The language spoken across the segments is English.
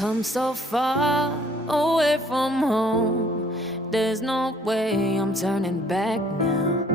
come so far away from home. There's no way I'm turning back now.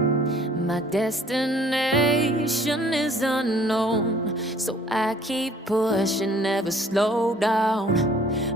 My destination is unknown, so I keep pushing, never slow down.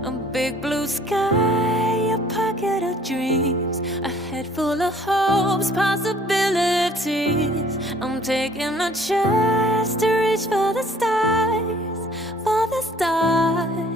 A big blue sky, a pocket of dreams, a head full of hopes, possibilities. I'm taking a chance to reach for the stars, for the stars.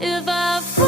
If I fall,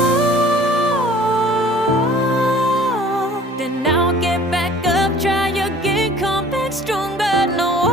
then I'll get back up, try again, come back stronger. No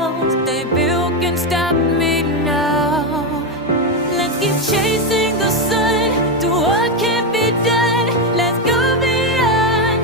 walls they built can stop me now. Let's keep chasing the sun, do what can't be done. Let's go beyond,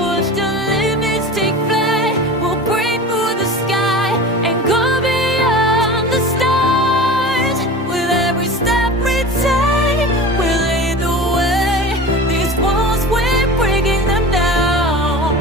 push the limits, take flight. We'll break through the sky and go beyond the stars. With every step we take, we'll lead the way. These walls, we're breaking them down,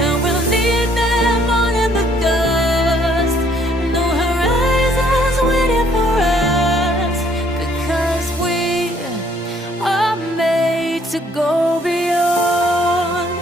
and we'll leave them all in the dust. No horizons waiting for us, because we are made to go beyond.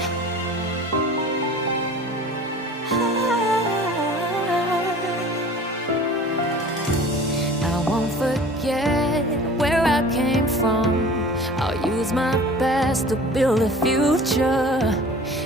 I won't forget where I came from. I'll use my best to build a future.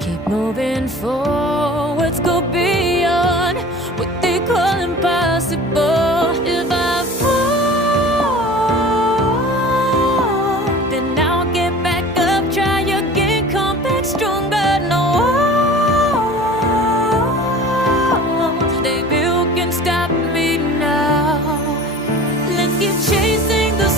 Keep moving forwards, go beyond what they call